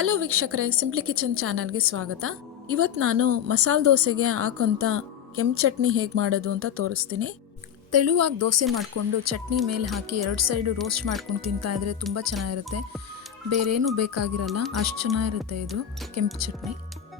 Hello ವೀಕ್ಷಕರೇ, simply kitchen ಚಾನಲ್ಗೆ ಸ್ವಾಗತ. ಇವತ್ತು ನಾನು ಮಸಾಲೆ ದೋಸೆಗೆ ಹಾಕೋಂಥ ಕೆಂಪು ಚಟ್ನಿ ಹೇಗೆ ಮಾಡೋದು ಅಂತ ತೋರಿಸ್ತೀನಿ. ತೆಳುವಾಗಿ ದೋಸೆ ಮಾಡಿಕೊಂಡು ಚಟ್ನಿ ಮೇಲೆ ಹಾಕಿ ಎರಡು ಸೈಡು ರೋಸ್ಟ್ ಮಾಡ್ಕೊಂಡು ತಿಂತಾಯಿದ್ರೆ ತುಂಬ ಚೆನ್ನಾಗಿರುತ್ತೆ. ಬೇರೇನೂ ಬೇಕಾಗಿರಲ್ಲ, ಅಷ್ಟು ಚೆನ್ನಾಗಿರುತ್ತೆ ಇದು ಕೆಂಪು ಚಟ್ನಿ.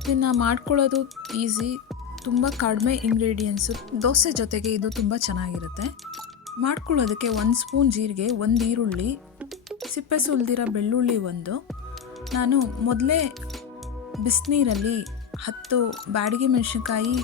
ಇದನ್ನು ಮಾಡ್ಕೊಳ್ಳೋದು ಈಸಿ, ತುಂಬ ಕಡಿಮೆ ಇಂಗ್ರೀಡಿಯೆಂಟ್ಸು. ದೋಸೆ ಜೊತೆಗೆ ಇದು ತುಂಬ ಚೆನ್ನಾಗಿರುತ್ತೆ. ಮಾಡ್ಕೊಳ್ಳೋದಕ್ಕೆ 1 ಸ್ಪೂನ್ ಜೀರಿಗೆ, 1 ಈರುಳ್ಳಿ, ಸಿಪ್ಪೆ ಸುಲಿದಿರೋ ಬೆಳ್ಳುಳ್ಳಿ ನಾನು ಮೊದಲೇ ಬಿಸಿನೀರಲ್ಲಿ 10 ಬ್ಯಾಡಗಿ ಮೆಣಸಿನ್ಕಾಯಿ,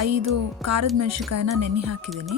5 ಖಾರದ ಮೆಣಸಿನ್ಕಾಯಿನ ನೆನೆ ಹಾಕಿದ್ದೀನಿ.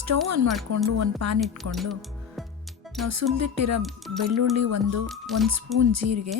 ಸ್ಟವ್ ಆನ್ ಮಾಡಿಕೊಂಡು ಒಂದು ಪ್ಯಾನ್ ಇಟ್ಕೊಂಡು ನಾವು ಸುಲಿದಿಟ್ಟಿರೋ ಬೆಳ್ಳುಳ್ಳಿ, 1 ಸ್ಪೂನ್ ಜೀರಿಗೆ,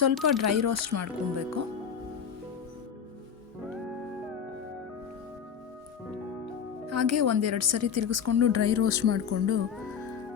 ಸ್ವಲ್ಪ ಡ್ರೈ ರೋಸ್ಟ್ ಮಾಡ್ಕೊಬೇಕು. ಹಾಗೆ 1-2 ಸರಿ ತಿರುಗಿಸ್ಕೊಂಡು ಡ್ರೈ ರೋಸ್ಟ್ ಮಾಡಿಕೊಂಡು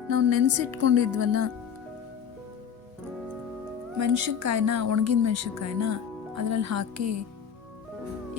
ನಾವು ನೆನೆಸಿಟ್ಕೊಂಡಿದ್ವಲ್ಲ ಮೆಣಸಿನ್ಕಾಯಿನ, ಒಣಗಿದ ಮೆಣಸಿನ್ಕಾಯಿನ ಅದರಲ್ಲಿ ಹಾಕಿ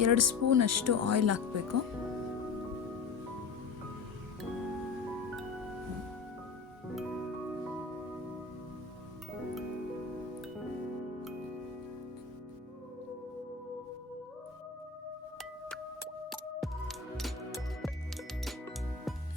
2 ಸ್ಪೂನಷ್ಟು ಆಯಿಲ್ ಹಾಕಬೇಕು.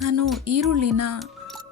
ನಾನು ಈರುಳ್ಳಿನ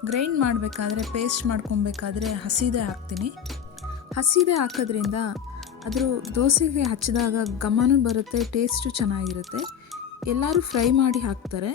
ಗ್ರೈಂಡ್ ಮಾಡಬೇಕಾದ್ರೆ, ಪೇಸ್ಟ್ ಮಾಡ್ಕೊಬೇಕಾದ್ರೆ ಹಸಿದೇ ಹಾಕ್ತೀನಿ. ಹಸಿದೇ ಹಾಕೋದ್ರಿಂದ ಅದ್ರ ದೋಸೆಗೆ ಹಚ್ಚಿದಾಗ ಘಮನೂ ಬರುತ್ತೆ, ಟೇಸ್ಟು ಚೆನ್ನಾಗಿರುತ್ತೆ. ಎಲ್ಲರೂ ಫ್ರೈ ಮಾಡಿ ಹಾಕ್ತಾರೆ,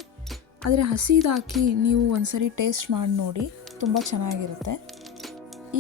ಆದರೆ ಹಸಿದು ಹಾಕಿ ನೀವು ಒಂದ್ಸರಿ ಟೇಸ್ಟ್ ಮಾಡಿ ನೋಡಿ, ತುಂಬ ಚೆನ್ನಾಗಿರುತ್ತೆ.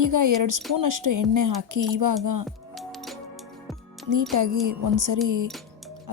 ಈಗ 2 ಸ್ಪೂನಷ್ಟು ಎಣ್ಣೆ ಹಾಕಿ ಇವಾಗ ನೀಟಾಗಿ ಒಂದ್ಸರಿ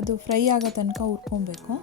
ಅದು ಫ್ರೈ ಆಗೋ ತನಕ ಹುರ್ಕೊಬೇಕು.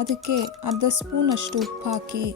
ಅದಕ್ಕೆ ಅರ್ಧ ಸ್ಪೂನಷ್ಟು ಉಪ್ಪು ಹಾಕಿ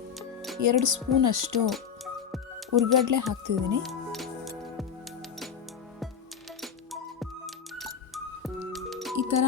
2 ಸ್ಪೂನಷ್ಟು ಹುರ್ಗಡ್ಲೆ ಹಾಕ್ತಿದ್ದೀನಿ. ಈ ಥರ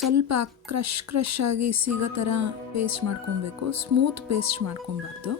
ಸ್ವಲ್ಪ ಕ್ರಷ್ ಆಗಿ ಸಿಗೋ ಥರ ಪೇಸ್ಟ್ ಮಾಡ್ಕೊಬೇಕು, ಸ್ಮೂತ್ ಪೇಸ್ಟ್ ಮಾಡ್ಕೊಬಾರ್ದು.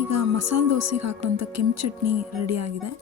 ಈಗ ಮಸಾಲೆ ದೋಸೆಗೆ ಹಾಕೋಂಥ ಕೆಂಪು ಚಟ್ನಿ ರೆಡಿಯಾಗಿದೆ.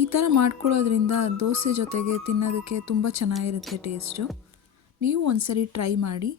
ಈ ಥರ ಮಾಡ್ಕೊಳ್ಳೋದ್ರಿಂದ ದೋಸೆ ಜೊತೆಗೆ ತಿನ್ನೋದಕ್ಕೆ ತುಂಬ ಚೆನ್ನಾಗಿರುತ್ತೆ ಟೇಸ್ಟು. ನೀವು ಒಂದ್ಸರಿ ಟ್ರೈ ಮಾಡಿ.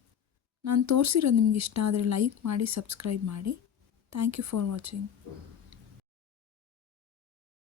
ನಾನು ತೋರಿಸಿರೋದು ನಿಮ್ಗೆ ಇಷ್ಟ ಆದರೆ ಲೈಕ್ ಮಾಡಿ, ಸಬ್ಸ್ಕ್ರೈಬ್ ಮಾಡಿ. Thank you for watching.